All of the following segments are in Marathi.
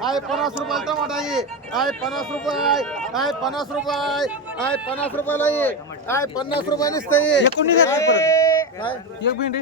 आहे 50 रुपये टमाटा आहे 50 रुपये आहे 50 रुपये आहे 50 रुपयाला आहे 50 रुपये नुसतं एक भेंडी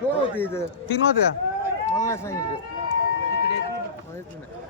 दोन होती इथं 3 होत्या मला नाही सांगितलं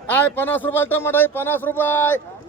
आहे 50 रुपये टमाटा आहे 50 रुपये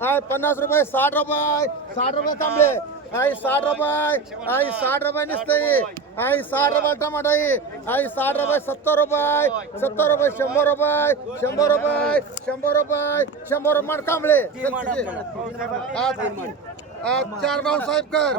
आहे 50 रुपये 60 रुपये 60 रुपये तांबे आई 60 रुपये आई 60 रुपये नुसतं आई 60 रुपये टमाटा आई 60 रुपये 70 रुपये 70 रुपये 100 रुपये 100 रुपये 100 रुपये 100 रुपये कांबळे चार भाऊसाहेब कर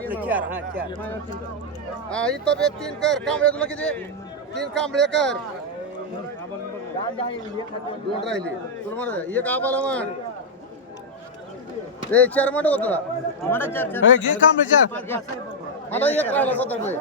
इथं बे 3 कर कांबळे तुला किती 3 कांबळे कर 2 राहिले तुला म्हणा एक आबाला म्हण ते 4 म्हणत होता घे कांबळे 4 मला एक राहिला 70 रुपये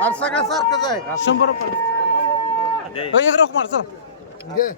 अरे सगळं सारखंच आहे 100 रुपये एक रोख मार चल घे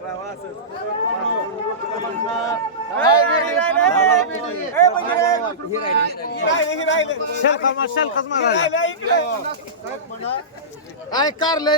काय कारले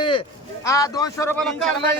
200 रुपयाला कारले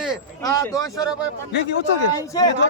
200 रुपये 300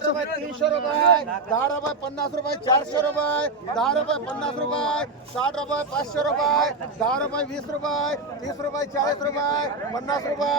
रुपये 10 रुपये 50 रुपये 400 रुपये 10 रुपये 50 रुपये 60 रुपये 500 रुपये 10 रुपये 20 रुपये 30 रुपये 40 रुपये 50 रुपये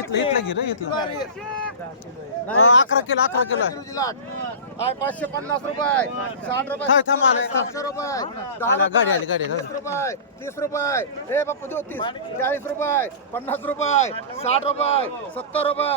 इथलं घे रे इथलं 11 किलो 550 रुपये 60 रुपये 700 रुपये 10 गाडी आली 30 रुपये 30 रुपये हे बापू 30 40 रुपये 50 रुपये 60 रुपये 70 रुपये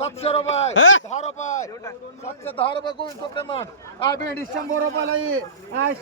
700 रुपये 10 रुपये 710 रुपये गोविंद सुप्रेमान भेंडी 100 रुपयाला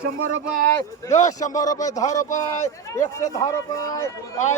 100 रुपये 100 रुपये 10 रुपये 110 रुपये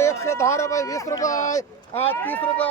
110 रुपये 20 रुपये 30 रुपये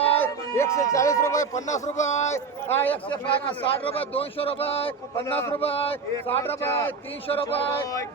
140 रुपये 50 रुपये 160 रुपये 200 रुपये 50 रुपये 60 रुपये 300 रुपये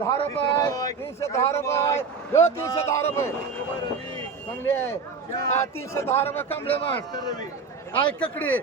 10 रुपये 310 रुपये 310 रुपये चांगली आहे 310 रुपये कमले मग आहे ककडी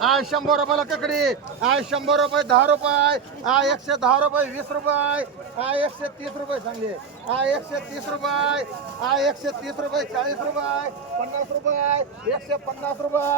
100 रुपयाला ककडी 100 रुपये 10 रुपये 110 रुपये 20 रुपये 130 रुपये चांगले 130 रुपये 130 रुपये 40 रुपये 50 रुपये 150 रुपये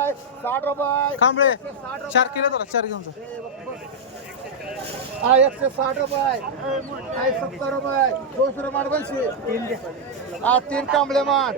60 रुपये कांबळे 4 किलो 4 घेऊन जा 160 रुपये 70 रुपये 200 रुपये बनशी 3 कांबळे मान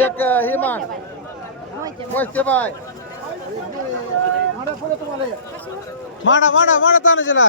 एक हे मान मस्ते बाय तुम्हाला माडा तानाजीला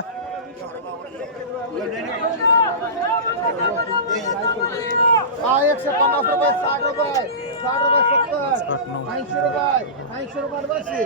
150 रुपये 60 रुपये 60 रुपये 70 80 रुपये बसशी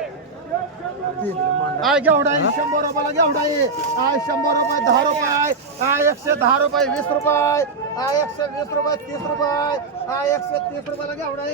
घेवडा 100 रुपयाला घेवडा 100 रुपये 10 रुपये 110 रुपये 20 रुपये 120 रुपये 30 रुपये 130 रुपयाला घेवडा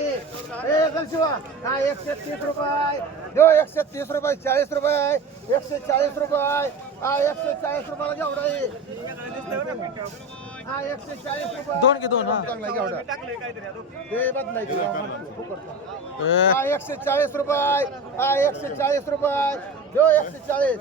शिवा 130 रुपये 130 रुपये 40 रुपये 140 रुपये 140 रुपयाला घेवडा 140 रुपये 2 घे 2 हा चांगला घेवडा ते बदलायची 140 रुपये 140 रुपये 140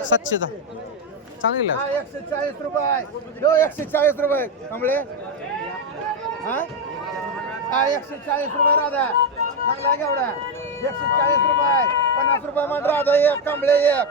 710 चांगली लाग 140 रुपये 140 रुपये कमळे 140 रुपये राधा चांगला घेवडा 140 रुपये 50 रुपये मान राधा एक कमळे एक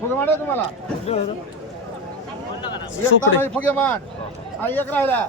फुगेमान आहे तुम्हाला फुगेमान एक राहिला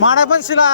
माडा पण शिला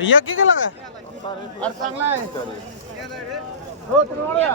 एक की गेला का अरे चांगला आहे हो तुम्ही म्हणा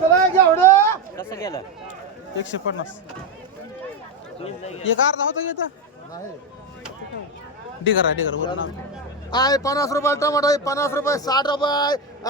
चला घेवडं कसं गेलं 150 एक अर्धा होता घेता डिगर वर आहे 50 रुपये टमाटर आहे 50 रुपये 60 रुपये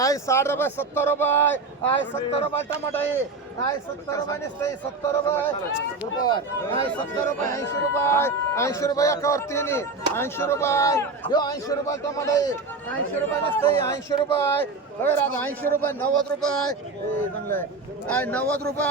आहे 60 रुपये 70 रुपये आहे 70 रुपये टमाटर आहे 70 रुपये नसते 70 रुपये आहे 70 रुपये 80 रुपये 80 रुपये एकावर तीन 80 रुपये जो 80 रुपये टमाटर आहे 80 रुपये नसते 80 रुपये बघा आता 80 रुपये 90 रुपये चांगलं आहे 90 रुपये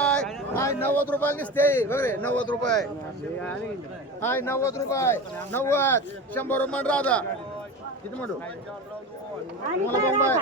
आहे 90 रुपये नसते बघ 90 रुपये आहे 90 रुपये 90 100 रुपये राधा किती म्हणू मला बंबाय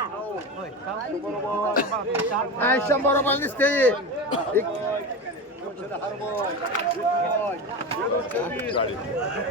आहे 100 रुपये नसते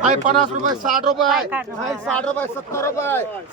आहे 50 रुपये 60 रुपये आहे 60 रुपये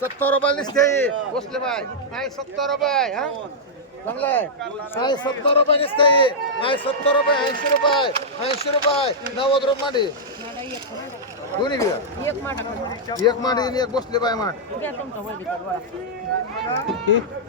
70 रुपये नसते बसले बाय आहे 70 रुपये हा चांगलं आहे 70 रुपये नसते आहे 70 रुपये 80 रुपये 80 रुपये 90 रुपये मांडी दोन्ही एक मांडी आणि एक बसले बाय मांड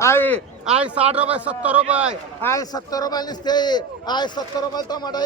आहे 60 रुपये 70 रुपये आहे 70 रुपये नसते आहे 70 रुपये टमाटर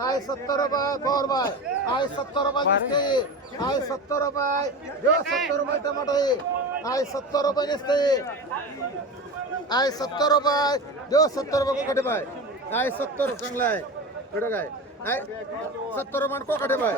आहे 70 रुपये फोर बाय आहे 70 रुपये नसते आहे 70 रुपये जो 70 रुपये टमाटर आहे 70 रुपये नसते आहे 70 रुपये जो 70 रुपये कोकटे बाय आहे 70 चांगला आहे कडक आहे 70 रुपये कोकटे बाय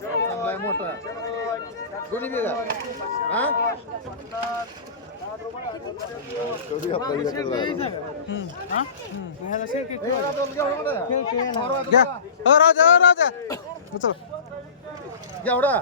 चांगला आहे मोठा दोन्ही बिघा हा राजा उचल एवढा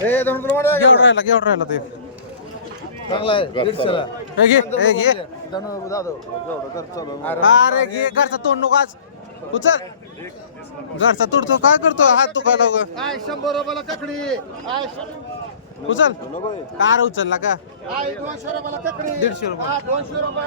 हे 2 किलो घेऊन राहिला ते चांगला आहे 150ला हे घे धनु दादो अरे घे घरचा तोंड नको आज उचल घरचा तोडतो काय करतो हात दुखायला आहे 100 रुपयाला ककडी आहे उचल कार उचलला का आहे 200 रुपयाला ककडी 150 रुपये. 200 रुपये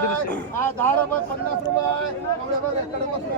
10 रुपये 50 रुपये एवढे बघ इकडे बसून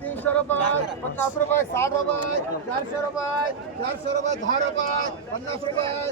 300 रुपये 50 रुपये 60 रुपये 400 रुपये 10 रुपये 50 रुपये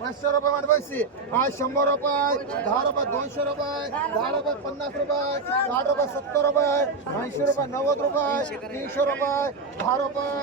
500 रुपये मांडवायची 100 रुपये 10 रुपये 200 रुपये 10 रुपये 50 रुपये 60 रुपये 70 रुपये 80 रुपये 90 रुपये 300 रुपये 10 रुपये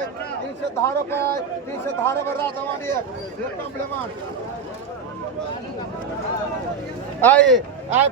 310 रुपये 310 रुपये राजा मांडी एक कॉम्प्लिमेंट आहे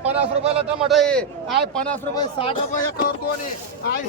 50 रुपयाला टमाटर आहे 50 रुपये 60 रुपये एकावर दोन आहे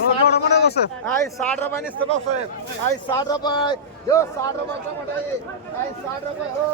60 रुपये नसतं भाऊसाहेब आहे 60 रुपये जो 60 रुपये टमाटर आहे 60 रुपये हो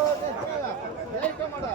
टमाटर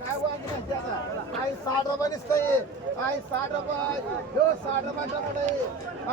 काय वांग आहे 60 रुपये नसतं आहे 60 रुपये जो 60 रुपये टमाटर आहे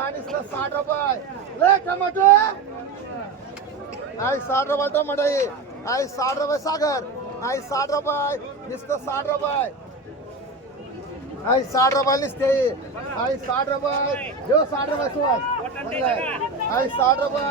आणि 60 रुपये ले टमाटर आहे 60 रुपये टमाटर आहे 60 रुपये सागर आहे 60 रुपये नुसतं 60 रुपये आहे 60 रुपये नुसते आहे 60 रुपये जो 60 रुपये सुहास आहे 60 रुपये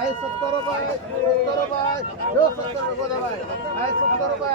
आहे 70 रुपये 70 रुपये जो 70 रुपये आहे 70 रुपये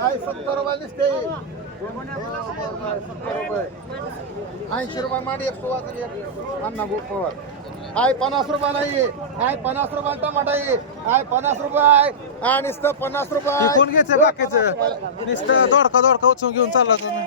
आहे 70 रुपये नुसते 70 रुपये 80 रुपये मांडी एक सुहास आणि एक अण्णा पवार आहे 50 रुपये नाही आहे 50 रुपये टमाटर आहे 50 रुपये आणि नुसतं 50 रुपये कोण घ्यायचं बाकीचं नुसतं दोडका उचलून घेऊन चालला तुम्ही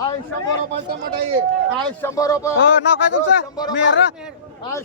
आहे 100 रुपये टमाटर आहे 100 रुपये नाव काय तुमचं मेहर आहे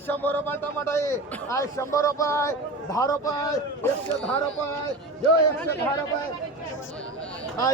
100 रुपये टमाटर आहे 100 रुपये 10 रुपये 110 रुपये जो 110 रुपये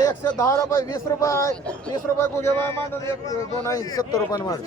110 रुपये 20 रुपये 30 रुपये गुगे बाय मांडून एक दोन आहे 70 रुपये मांड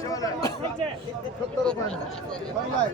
70 रुपये चांगला आहे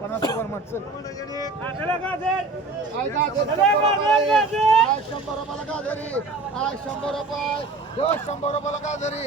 50 रुपये मांड चल आहे गाजर 100 रुपयाला गाजरी 100 रुपये जो 100 रुपयाला गाजरी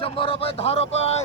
100 रुपये 10 रुपये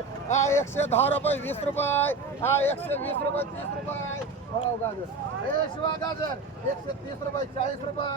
110 रुपये 20 रुपये 120 रुपये 30 रुपये हो गाजर हे शिवा गाजर 130 रुपये 40 रुपये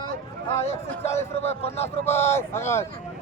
140 रुपये 50 रुपये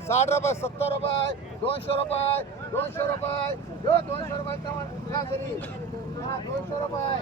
60 रुपये 70 रुपये 200 रुपये 200 रुपये जो 200 रुपये गाजरी 200 रुपये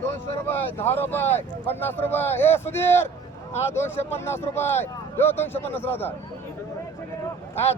200 रुपये 10 रुपये 50 रुपये हे सुधीर 250 रुपये जो 250 राहता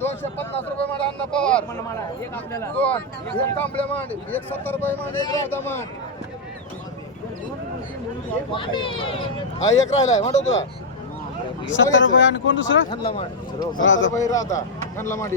250 रुपये मांड अण्णा पवार दोन एक कांबळे मांड 70 रुपये मांड एक राहता मांड एक राहिलाय मांडव तुला 70 रुपये आणि कोण दुसरं ह्यांना मांड 70 रुपये राहता ह्यांना मांड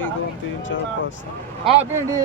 1 2 3 4 5 हा भेंडी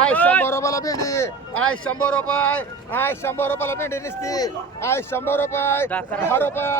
आहे 100 रुपयाला भेंडी आहे 100 रुपये आहे 100 रुपयाला भेंडी निसती आहे 100 रुपये 10 रुपये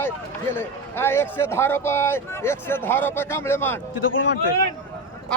गेले आहे 110 रुपये 110 रुपये कांबळे मान तिथं कोण म्हणतंय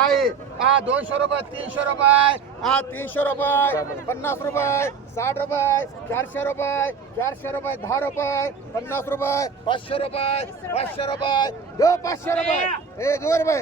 आहे हा 200 रुपये 300 रुपये हा 300 रुपये 50 रुपये 60 रुपये 400 रुपये 400 रुपये 10 रुपये 50 रुपये 500 रुपये 500 रुपये दो 500 रुपये ए 2 रुपये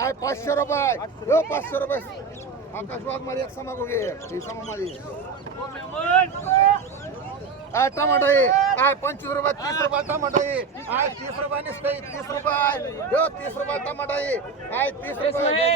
आहे 500 रुपये दो 500 रुपये आकाश वाघमारी एक समा को घे ही समा मारी आहे टमाटर आहे 25 रुपये 30 रुपये टमाटर आहे 30 रुपये निसते 30 रुपये दो 30 रुपये टमाटर आहे 30 रुपये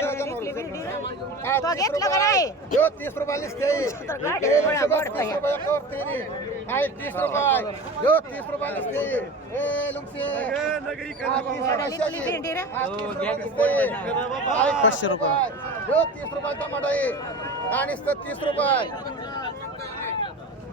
तो घेतलं का नाही? दो 30 रुपये निसते 30 रुपये और तेरी आहे 30 रुपये दो 30 रुपये निसते ए लुंगसे 500 रुपये दो 30 रुपये टमाटर आहे आणि 30 रुपये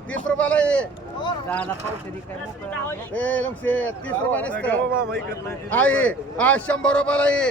30 रुपयाला ये ए लंगसे 30 रुपये निसतं आहे 100 रुपयाला ये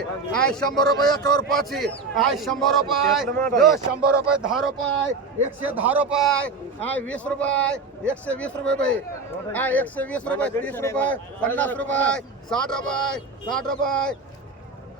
100 रुपये एकावर 5 आहे 100 रुपये दो 100 रुपये 10 रुपये 110 रुपये 20 रुपये 120 रुपये बाई 120 रुपये 30 रुपये 50 रुपये 60 रुपये 60 रुपये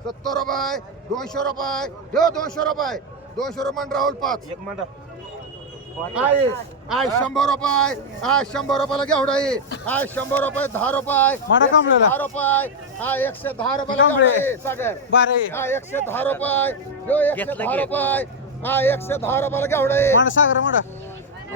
70 रुपये 200 रुपये दो 200 रुपये 200 रुपये राहुल 5 आहे 100 रुपये 100 रुपयाला घेवडा आहे 100 रुपये 10 रुपये माडा कांबळेला. 10 रुपये 110 रुपयाला कांबळे. घेवडा आहे सागर बारे 110 रुपये जो 110 रुपये 110 रुपयाला घेवडा आहे माडा सागर माडा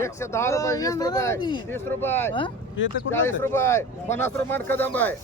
110 रुपये 20 रुपये 30 रुपये हे तर 40 कुठं रुपये 50 रुपये कदम आहे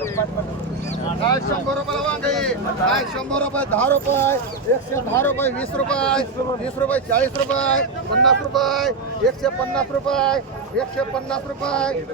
काय 100 रुपयाला वांगे काय 100 रुपये 10 रुपये 110 रुपये 20 रुपये 30 रुपये 40 रुपये 50 रुपये 150 रुपये 150 रुपये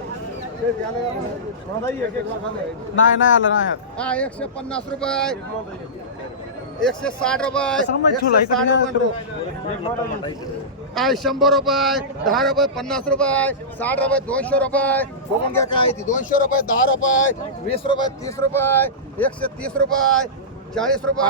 नाही नाही आलं नाही आलं. हा 150 रुपये 160 रुपये कसं माहित तुला? इकडे 160 रुपये काय 100 रुपये 10 रुपये 50 रुपये 60 रुपये 200 रुपये बघून घ्या काय ती 200 रुपये 10 रुपये 20 रुपये 30 रुपये 130 रुपये 40 रुपये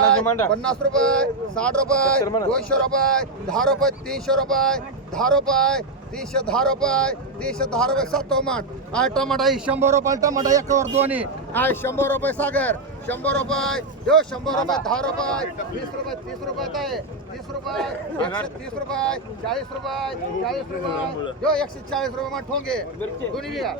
50 रुपये 60 रुपये 200 रुपये 10 रुपये 300 रुपये 10 रुपये 310 रुपये 310 रुपये 7 माठ आहे टमाटा 100 रुपये टमाटा एकावर दोन्ही आहे 100 रुपये सागर 100 रुपये दो 100 रुपये 10 रुपये 20 रुपये 30 रुपये आहे 30 रुपये 130 रुपये 40 रुपये 40 रुपये दो 140 रुपये माठ ठोंगे दोन्ही बी आहे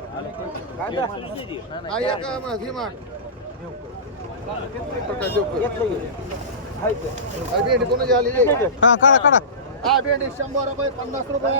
एक ही माठ भेंडी कोणाची आली हा काढा काढा हा भेंडी 100 रुपये 50 रुपये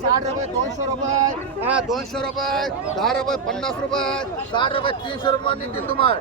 60 रुपये 200 रुपये 200 रुपये 10 रुपये 50 रुपये 60 रुपये 300 रुपये नितीन तुम्हार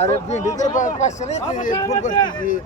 अरे भेंडी तर 500 नाही फुल भरतीची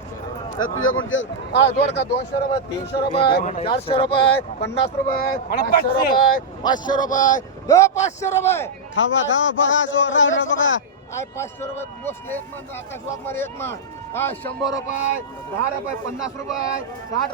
तर तुझ्याकडून हा दोडका 200 रुपये 300 रुपये 400 रुपये 50 रुपये 500 रुपये 500 रुपये दो 500 रुपये थांबा थांबा बघा जो राहुल बघा आहे 500 रुपये बसले एक मान आकाश वाघमारे एक मान हा 100 रुपये 10 रुपये 50 रुपये 60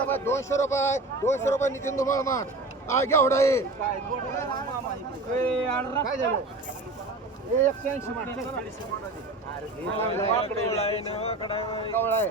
रुपये 200 रुपये नितीन धुमाळ मान हा घ्या होडा हे काय झालं 180 मान कवळा आहे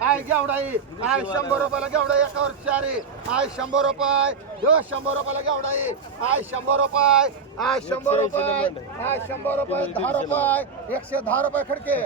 आहे घेवडा आहे 100 रुपयाला घेवडा एकावर 4 आहे 100 रुपये दो 100 रुपयाला घेवडा आहे 100 रुपये 100 रुपये 100 रुपये 10 रुपये 110 रुपये खडके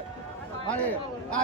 आणि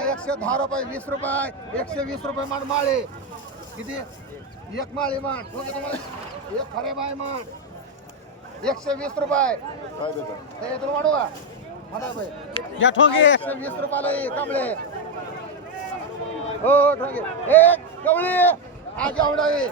110 रुपये 20 रुपये 120 रुपये मान माळे किती एक माळी मान तुम्हाला एक खरे बाय मान 120 रुपये हे तुला वाढवा म्हणा बाई या ठोंगे 120 रुपयाला कांबळे हो ठोंगे एक कवळी हा घेवडा आहे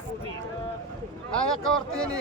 हा एकावर 3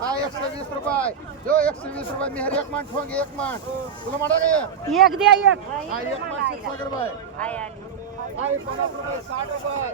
हा 120 रुपये जो 120 रुपये मेहर एक मान ठोंगे एक मान तुला म्हणा काय एक द्या एक हा एक मान 60 रुपये हा 50 रुपये 60 रुपये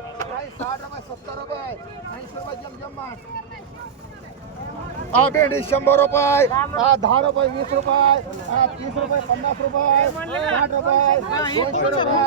60 रुपये 70 रुपये 80 रुपये जम जम मान भेंडी 100 रुपये 10 रुपये 20 रुपये 30 रुपये 50 रुपये 60 रुपये 200 रुपये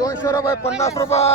200 रुपये 50 रुपये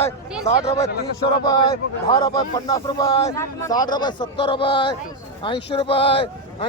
60 रुपये 300 रुपये 10 रुपये 50 रुपये 60 रुपये 70 रुपये 80 रुपये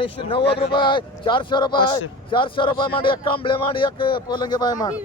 80 90 रुपये 400 रुपये 400 रुपये मांड एक कांबळे मांड एक पोलंगे बाय मांड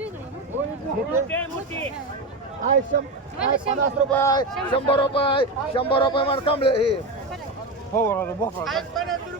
50 रुपये 100 रुपये 100 रुपये मांड कांबळे हे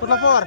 कुठला पवार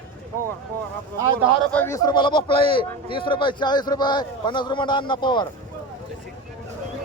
10 रुपये 20 रुपयाला भोपळा आहे 30 रुपये 40 रुपये 50 रुपये अण्णा पवार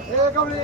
हे गवळी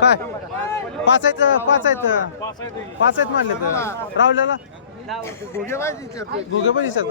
काय 5 आहेत म्हणले तर रावल्याला घुगे पण दिसत 100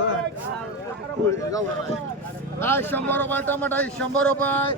रुपये टमाटा आहे 100 रुपये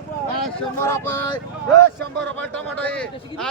100 रुपये 100 रुपये टमाटा आहे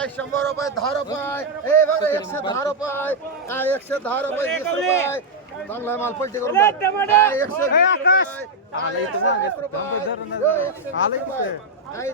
100 रुपये 10 रुपये हे बघा 110 रुपये 110 रुपये 20 रुपये चांगला माल पलटी करून 30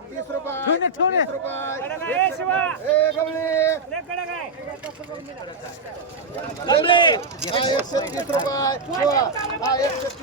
रुपये 30 रुपये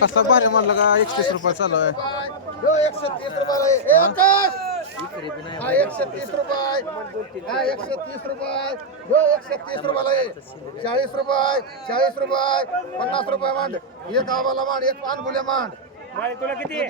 कसा भारी म्हणलं का 31 रुपये चालू आहे 130 रुपये 130 रुपये 130 रुपये 130 रुपये 40 रुपये 40 रुपये 50 रुपये मांड एक आवाला मांड एक पान बुले मांड तुला किती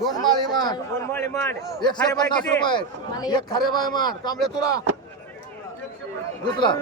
2 माळी मांड 2 माळी मांड 150 रुपये एक खरे बाय मांड कांबळे तुला दुसरा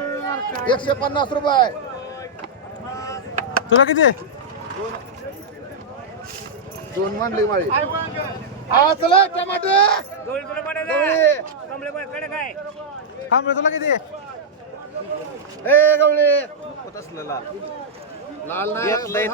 150 रुपये तुला किती 2 मांडली माळी चला टमाटे गवळी तुला पडायचं कमले बाय कडे काय कांबळे तुला किती ए गवळी लाल लाल नाही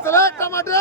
चला टमाटे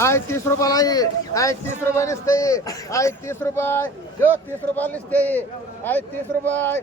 आहे 30 रुपयाला आहे 30 रुपये निसते आहे 30 रुपये 30 रुपयाला निसते आहे 30 रुपये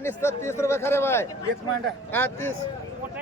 निसतं 30 रुपये खरे बाय एक मांडा 30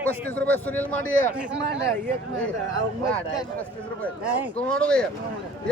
35 रुपये सुनील मांडी 30 मांडा एक मांडा 35 रुपये तू मांडू भैया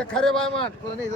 एक खरे बाय मांड तो नाही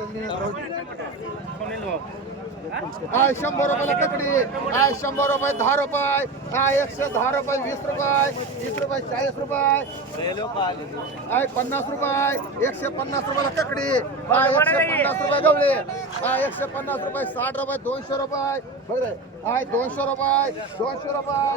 100 रुपयाला ककडी 100 रुपये 10 रुपये 110 रुपये 20 रुपये 30 रुपये 40 रुपये 50 रुपये 150 रुपयाला ककडी 150 रुपये गवळे 150 रुपये 60 रुपये 200 रुपये बघ रे 200 रुपये 200 रुपये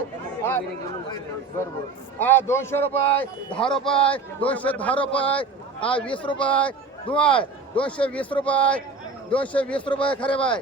बरोबर 200 रुपये 10 रुपये 210 रुपये 20 रुपये 220 रुपये 220 रुपये खरे बाय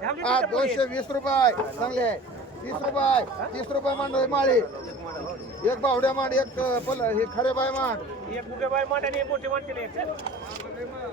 220 रुपये चांगले 30 रुपये मांड माळी एक बावड्या मांड एक हे खरे बाय मांड एक गुगे बाय मांड आणि मोठी मांड तिला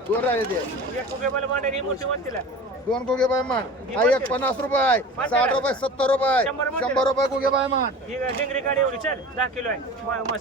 दोन राहिले ते एक गुगे बाय मांड आणि मोठी मांड तिला 2 गुगे बाय मांड एक 50 रुपये 60 रुपये 70 रुपये 100 रुपये गुगे बाय मांड ही डिंगरी गाडी एवढी चल 10 किलो आहे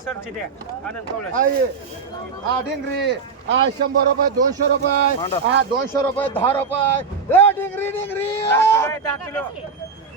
सरची द्या आनंद कवळा आहे डिंगरी 100 रुपये 200 रुपये 200 रुपये 10 रुपये डिंगरी 10 किलो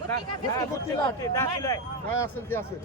10 किलो आहे काय असेल ते असेल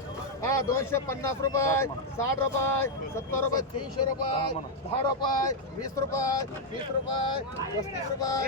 250 रुपये 60 रुपये 70 रुपये 300 रुपये 10 रुपये 20 रुपये 30 रुपये 35 रुपये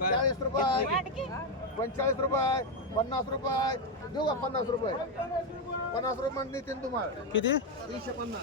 40 रुपये 45 रुपये 50 रुपये देऊ का 50 रुपये 50 रुपये म्हणते तीन तुम्हाला किती 350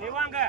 हे वांग आहे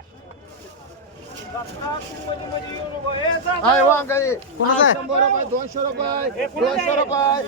वांगाई कोणाचं आहे? 100 रुपये 200 रुपये 200 रुपये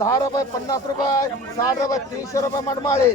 10 रुपये 50 रुपये 60 रुपये 300 रुपये मनमाळी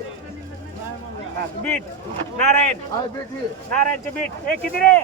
बीट नारायण आहे बेटी नारायणचे बीट हे किती रे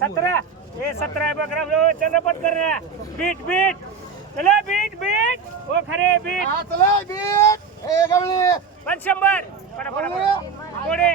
17 हे 17 आहे बघ राम चंद्रपत कर ना बीट बीट चला बीट बीट ओ खरे बीट चला बीट ए गवळी 100 कोडे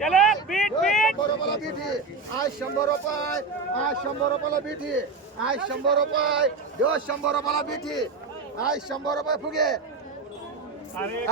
चला बीट बीट 100 रुपयाला बीटी आज 100 रुपये आज 100 रुपयाला बीटी आज 100 रुपये देव 100 रुपयाला बीटी आज 100 रुपये फुगे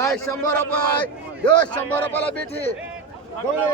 आज 100 रुपये देव 100 रुपयाला बीटी गवळे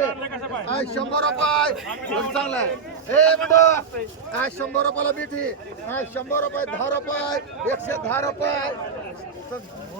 हा 100 रुपये पण चांगला आहे ए बंडू हा 100 रुपयाला बीटी हा 100 रुपये 10 रुपये 110 रुपये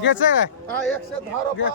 घ्यायचंय काय हा 110 रुपये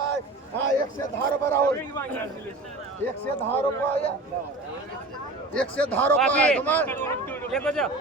हा 110 रुपये राहुल 110 रुपये 110 रुपये तुम्हाला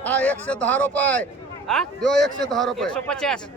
हा 110 रुपये देऊ 110 रुपये 150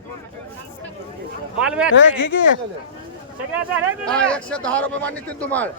मालवे ए घे घे सगळ्या झाले हा 110 रुपये मानितील तुम्हाला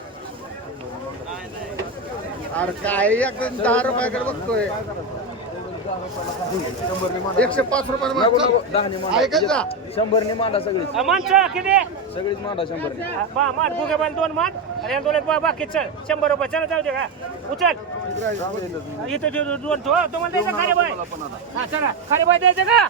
अरे काय एकदम 10 रुपयाकडे बघतोय 105 रुपये ऐकत जा 100 ने मांडा सगळीच माणसं किती सगळीच मांडा 100 ने माठ भुगे बाल 2 माठ आणि दोन बाकी चल 100 रुपये चला जाऊ दे का उचल इथं दोन तुम्हाला द्यायचं खारे बाय हा चला खारे बाय द्यायचं का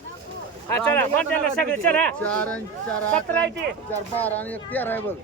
हा चला म्हणते सगळे चला 17 आहे ते 4 12 आणि 1 13 आहे बघ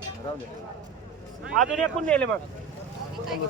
अजून एक कोण नेले मग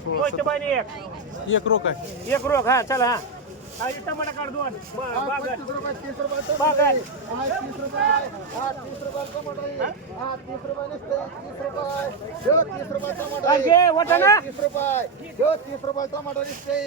गोष्ट बाईने एक रोख आहे एक रोग हा चला हा टमाटा काढ दोन हा 25 रुपये 30 रुपये बाग आहे. हा 30 रुपये हा 30 रुपये टमाटर आहे. हा 30 रुपये नसते 30 रुपये देऊ 30 रुपये टमाटर आहे. घे, वाटाणा. हा, 30 रुपये देऊ 30 रुपये टमाटर दिसते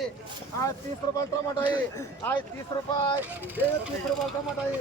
हा 30 रुपये टमाटर आहे हा 30 रुपये देऊ 30 रुपये टमाटर आहे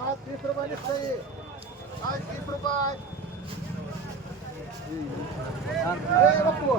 हा 30 रुपये दिसते हा 30 रुपये ए बापू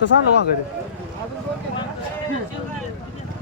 कसं आणलं वांग रे अजून दोन घे.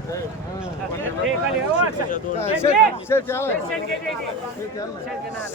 हे खाली हो, अच्छा. शेट घ्या, होय. शेट घे, घे, घे.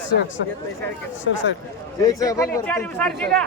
सर सर साईड घ्यायचं बघ खाली बरं. 4 सारखी का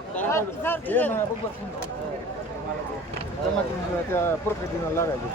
ये ना, बघ बरं. टमाटर त्या प्रकृतीला लागायचे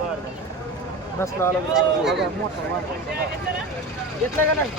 नसला आला की बघा, मोठा वांग. घेतलं का नाही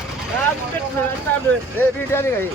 अजून भेटलं, चालू आहे. ए बीट आली का ही?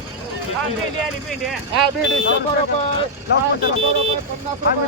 हा, भेंडी आली भेंडी हा. हा बीट 100 रुपये 100 रुपये 50 रुपये 60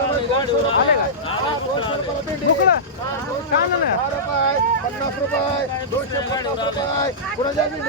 रुपये 200 रुपये हा 200 रुपये बीट मोकळं. हा, 200 काय आलं नाही? 10 रुपये 50 रुपये 250 रुपये कुणाच्या बीट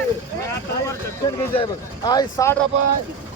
शेण घ्यायची आहे बघ आई 60 रुपये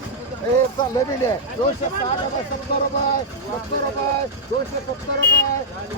ए चाललंय बीट आहे 260 रुपये 70 रुपये 70 रुपये 270 रुपये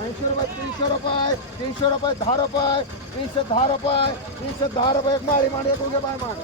80 रुपये 300 रुपये 300 रुपये 10 रुपये 310 रुपये 310 रुपये एक माळी मांड एक उगे बाय मांड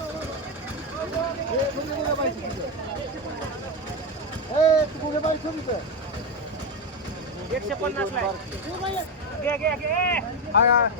कुठे पाहिजे 150 ला आहे. घे घे घे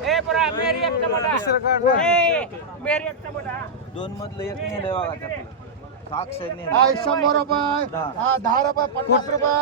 ए बरा मेरी एक टमाटा दुसरं काढ. ए मेरी एक टमाटा दोन मधलं एक नेलंय बघा त्यातलं 100 ने 100 रुपये हा 10 रुपये 50 रुपये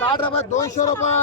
60 रुपये 200 रुपये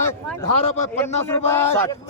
10 रुपये 50 रुपये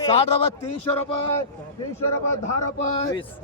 60 रुपये 300 रुपये 300 रुपये 10 रुपये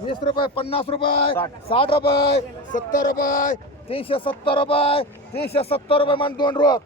20 रुपये 50 रुपये 60 रुपये 70 रुपये 370 रुपये 370 रुपये मान 2 रोप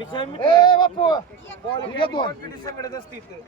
ए बापू घे 2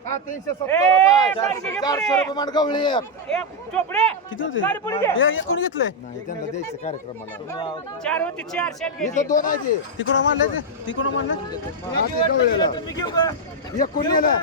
हा 370 रुपये 400 रुपये मान गवळी एक एक चोपडे किती होते गाडी पुढे घे. हे एकूण घेतलंय नाही त्यांना द्यायचं कार्यक्रमाला 4 होते 4 शेट घे इथं 2 आहे ते. तिकडून मारलं ते तिकडून मारलं हा ते गवळीला तुम्ही घेऊ का एक कोण नेला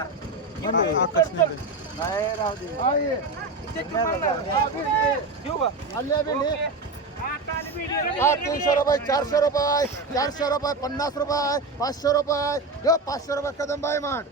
आकाश नाही हा ये हा, बिल घे. आल्या बिल घे. आता आली भेंडी. हा 300 रुपये 400 रुपये 400 रुपये 50 रुपये 500 रुपये घ्या 500 रुपये कदम बाई मांड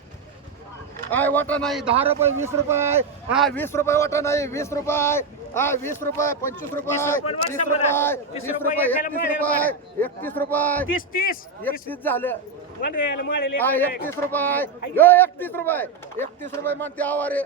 काय वाटा नाही 10 रुपये 20 रुपये हा 20 रुपये वाटा नाही 20 रुपये हा 20 रुपये 25 रुपये 30 रुपये 30 रुपये 31 रुपये 31 रुपये 30 30 31 झालं म्हणजे याला माळेले हा 31 रुपये यो 31 रुपये 31 रुपये म्हणते आवारे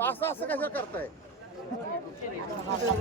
असं असं कसं करताय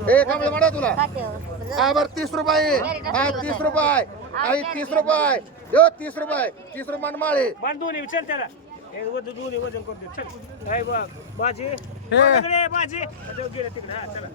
ए कमी म्हणा तुला हा बरं 30 रुपये हा 30 रुपये आई 30 रुपये यो 30 रुपये 30 रुपये मान माळे बांधून ये, चल त्याला हे दोन्ही वजन करते चल काय बघ भाजी हे. तिकडे भाजी जाऊ गेलं तिकडे हा चला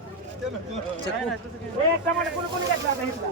हे टमाटर कोणी कोणी घेतला आता इथला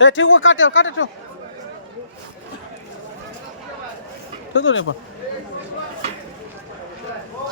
हे ठेव काट्या काट्या ठेव ठेवतो नाही पण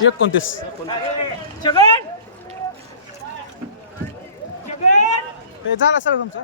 29 छगन छगन हे झालं सगळं तुमचं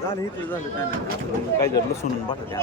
झालं इथलं झालं काय नाही काय झालं लसूण बटाटे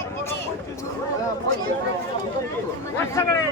सगळे